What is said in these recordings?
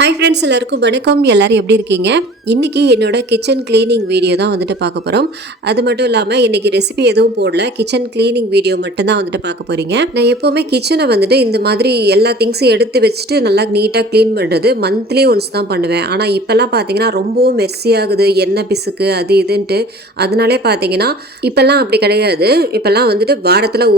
Hi friends, எல்லாருக்கும் வணக்கம். எல்லோரும் எப்படி இருக்கீங்க? இன்றைக்கி என்னோட கிச்சன் க்ளீனிங் வீடியோ தான் வந்துட்டு பார்க்க போகிறோம். அது மட்டும் இல்லாமல் இன்றைக்கி ரெசிபி எதுவும் போடல, கிச்சன் க்ளீனிங் வீடியோ மட்டும்தான் வந்துட்டு பார்க்க போகிறீங்க. நான் எப்போவுமே கிச்சனை வந்துட்டு இந்த மாதிரி எல்லா திங்ஸையும் எடுத்து வச்சுட்டு நல்லா நீட்டாக க்ளீன் பண்ணுறது மந்த்லி ஒன்ஸ் தான் பண்ணுவேன். ஆனால் இப்போல்லாம் பார்த்தீங்கன்னா ரொம்பவும் மெர்சி ஆகுது, எண்ணெய் பிசுக்கு அது இதுன்ட்டு. அதனாலே பார்த்தீங்கன்னா இப்போல்லாம் அப்படி கிடையாது. இப்போல்லாம் வந்துட்டு வாரத்தில்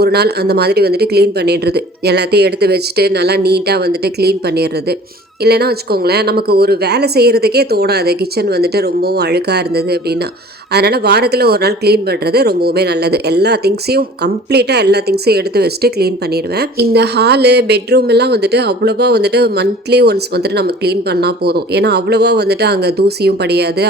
ஒரு நாள் அந்த மாதிரி வந்துட்டு க்ளீன் பண்ணிடுறது, எல்லாத்தையும் எடுத்து வச்சுட்டு நல்லா நீட்டாக வந்துட்டு க்ளீன் பண்ணிடுறது. இல்லைன்னா வச்சுக்கோங்களேன், நமக்கு ஒரு வேலை செய்கிறதுக்கே தோணாது கிச்சன் வந்துட்டு ரொம்பவும் அழுக்காக இருந்தது அப்படின்னா. அதனால் வாரத்தில் ஒரு நாள் க்ளீன் பண்ணுறது ரொம்பவுமே நல்லது. எல்லா திங்ஸையும் கம்ப்ளீட்டாக எல்லா திங்ஸையும் எடுத்து வச்சுட்டு க்ளீன் பண்ணிடுவேன். இந்த ஹாலு பெட்ரூம் எல்லாம் வந்துட்டு அவ்வளோவா வந்துட்டு மந்த்லி ஒன்ஸ் வந்துட்டு நம்ம க்ளீன் பண்ணால் போதும். ஏன்னா அவ்வளோவா வந்துட்டு அங்கே தூசியும் படியாது,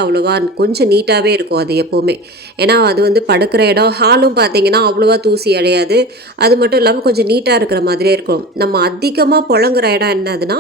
அவ்வளோவா கொஞ்சம் நீட்டாகவே இருக்கும் அது எப்போவுமே. ஏன்னா அது வந்து படுக்கிற இடம். ஹாலும் பார்த்தீங்கன்னா அவ்வளோவா தூசி அடையாது. அது மட்டும் இல்லாமல் கொஞ்சம் நீட்டாக இருக்கிற மாதிரியே இருக்கும். நம்ம அதிகமாக புழங்குற இடம் என்னதுன்னா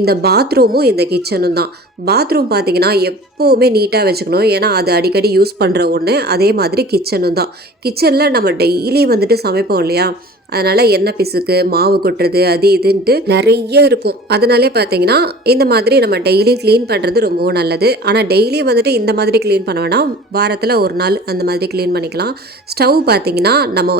இந்த பாத்ரூமும் இந்த கிச்சனும் தான். பாத்ரூம் பார்த்தீங்கன்னா எப்போவுமே நீட்டாக வச்சுக்கணும். ஏன்னா அது அடிக்கடி யூஸ் பண்ணுற ஒன்று. அதே மாதிரி கிச்சனும் தான். கிச்சனில் நம்ம டெய்லி வந்துட்டு சமைப்போம் இல்லையா, அதனால் எண்ணெய் பிசுக்கு, மாவு கொட்டுறது அது இதுன்ட்டு நிறைய இருக்கும். அதனாலே பார்த்தீங்கன்னா இந்த மாதிரி நம்ம டெய்லி க்ளீன் பண்ணுறது ரொம்பவும் நல்லது. ஆனால் டெய்லி வந்துட்டு இந்த மாதிரி க்ளீன் பண்ண வேணாம், வாரத்தில் ஒரு நாள் அந்த மாதிரி க்ளீன் பண்ணிக்கலாம். ஸ்டவ் பார்த்தீங்கன்னா நம்ம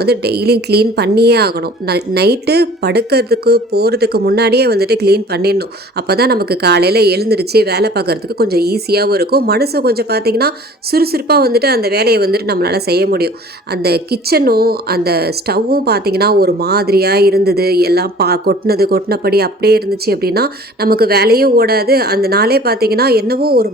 வந்து டெய்லி க்ளீன் பண்ணியே ஆகணும். நைட்டு படுக்கிறதுக்கு போகிறதுக்கு முன்னாடியே வந்துட்டு க்ளீன் பண்ணிடணும். அப்போ தான் நமக்கு காலையில் எழுந்திரிச்சு வேலை பார்க்குறதுக்கு கொஞ்சம் ஈஸியாகவும் இருக்கும். மனசு கொஞ்சம் பார்த்திங்கன்னா சுறுசுறுப்பாக வந்துட்டு அந்த வேலையை வந்துட்டு நம்மளால் செய்ய முடியும். அந்த கிச்சனும் அந்த ஸ்டவ்வும் பார்த்திங்கன்னா ஒரு மாதிரியாக இருந்தது, எல்லாம் கொட்டினபடி அப்படியே இருந்துச்சு அப்படின்னா நமக்கு வேலையும் ஓடாது. அந்த நாளே பார்த்திங்கன்னா என்னவோ ஒரு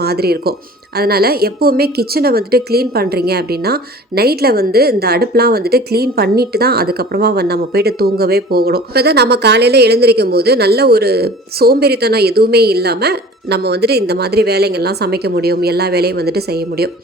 மாதிரி இருக்கும். அதனால் எப்போவுமே கிச்சனை வந்துட்டு க்ளீன் பண்ணுறீங்க அப்படின்னா நைட்டில் வந்து இந்த அடுப்புலாம் வந்துட்டு க்ளீன் பண்ணிட்டு தான் அதுக்கப்புறமா நம்ம போய்ட்டு தூங்கவே போகணும். இப்போ தான் நம்ம காலையில் எழுந்திரிக்கும் போது நல்ல ஒரு சோம்பேறித்தனம் எதுவுமே இல்லாமல் நம்ம வந்துட்டு இந்த மாதிரி வேலைங்கள்லாம் சமைக்க முடியும், எல்லா வேலையும் வந்துட்டு செய்ய முடியும்.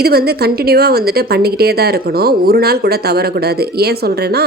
இது வந்து கண்டினியூவாக வந்துட்டு பண்ணிக்கிட்டே தான் இருக்கணும், ஒரு நாள் கூட தவறக்கூடாது. ஏன் சொல்கிறேன்னா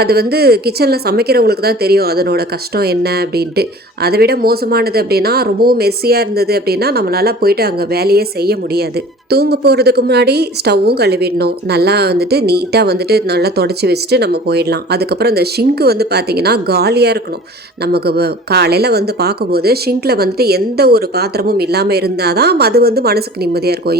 அது வந்து கிச்சனில் சமைக்கிறவங்களுக்கு தான் தெரியும் அதனோட கஷ்டம் என்ன அப்படின்ட்டு. அதை விட மோசமானது அப்படின்னா ரொம்பவும் மெர்சியாக இருந்தது அப்படின்னா நம்மளால் போயிட்டு அங்கே வேலையே செய்ய முடியாது. தூங்க போகிறதுக்கு முன்னாடி ஸ்டவ்வும் கழுவிடணும், நல்லா வந்துட்டு நீட்டாக வந்துட்டு நல்லா தொடச்சி வச்சுட்டு நம்ம போயிடலாம். அதுக்கப்புறம் இந்த ஷிங்க்கு வந்து பார்த்திங்கன்னா காலியாக இருக்கணும். நமக்கு காலையில் வந்து பார்க்கும்போது ஷிங்கில் வந்துட்டு எந்த ஒரு பாத்திரமும் இல்லாமல் இருந்தால் தான் அது வந்து மனசுக்கு நிம்மதியாக இருக்கும்.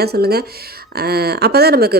ஏன் சொல்லுங்கள்? அப்போ தான் நமக்கு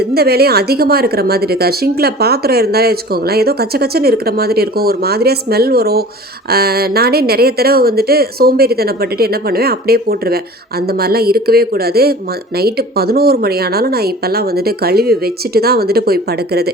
எந்த வேலையும் அதிகமாக இருக்கிற மாதிரி இருக்கா. ஷிங்கில் பாத்திரம் இருந்தாலே வச்சுக்கோங்களேன், ஏதோ கச்சன்னு இருக்கிற மாதிரி இருக்கும், ஒரு மாதிரியாக ஸ்மெல் வரும். நானே நிறைய தடவை வந்துட்டு சோம்பேறித்தனப்பட்டுட்டு என்ன பண்ணுவேன், அப்படியே போட்டுருவேன். அந்த மாதிரிலாம் இருக்கவே கூடாது. நைட்டு 11 மணி ஆனாலும் நான் இப்போல்லாம் வந்துட்டு கழுவி வச்சுட்டு தான் வந்துட்டு போய் படுக்கிறது.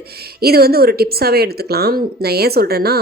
இது வந்து ஒரு டிப்ஸாகவே எடுத்துக்கலாம். நான் ஏன் சொல்கிறேன்னா,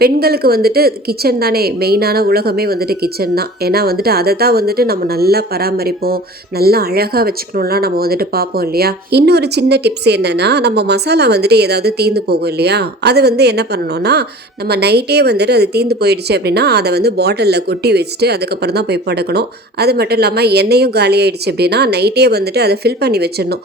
பெண்களுக்கு வந்துட்டு கிச்சன் தானே மெயினான உலகமே வந்துட்டு கிச்சன் தான். ஏன்னா வந்துட்டு அதை தான் வந்துட்டு நம்ம நல்லா பராமரிப்போம், நல்லா அழகாக வச்சுக்கணும்லாம் நம்ம வந்துட்டு பார்ப்போம் இல்லையா. இன்னொரு சின்ன டிப்ஸ் என்னென்னா, நம்ம மசாலா வந்துட்டு ஏதாவது தீர்ந்து போகும் இல்லையா, அது வந்து என்ன பண்ணணும்னா நம்ம நைட்டே வந்துட்டு அது தீர்ந்து போயிடுச்சு அப்படின்னா அதை வந்து பாட்டிலில் கொட்டி வச்சுட்டு அதுக்கப்புறம் தான் போய் படுக்கணும். அது மட்டும் இல்லாமல் எண்ணெயும் காலி ஆகிடுச்சு அப்படின்னா நைட்டே வந்துட்டு அதை ஃபில் பண்ணி வச்சிடணும்.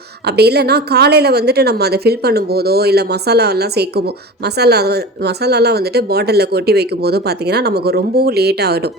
அப்படி இல்லைன்னா காலையில் வந்துட்டு நம்ம அதை ஃபில் பண்ணும்போதோ இல்லை மசாலாவெல்லாம் சேர்க்கும் மசாலாலாம் வந்துட்டு பாட்டிலில் கொட்டி வைக்கும் போதோ பார்த்திங்கன்னா நமக்கு ரொம்பவும் லேட் ஆகிடும்.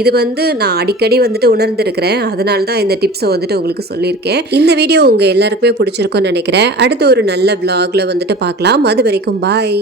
இது வந்து நான் அடிக்கடி வந்துட்டு உணர்ந்துருக்கிறேன். அதனால தான் இந்த டிப்ஸை வந்துட்டு உங்களுக்கு சொல்லியிருக்கேன். இந்த வீடியோ உங்கள் எல்லாருக்குமே பிடிச்சிருக்கும்னு நினைக்கிறேன். அடுத்து ஒரு நல்ல vlogல வந்துட்டு பார்க்கலாம். அது வரைக்கும் பாய்.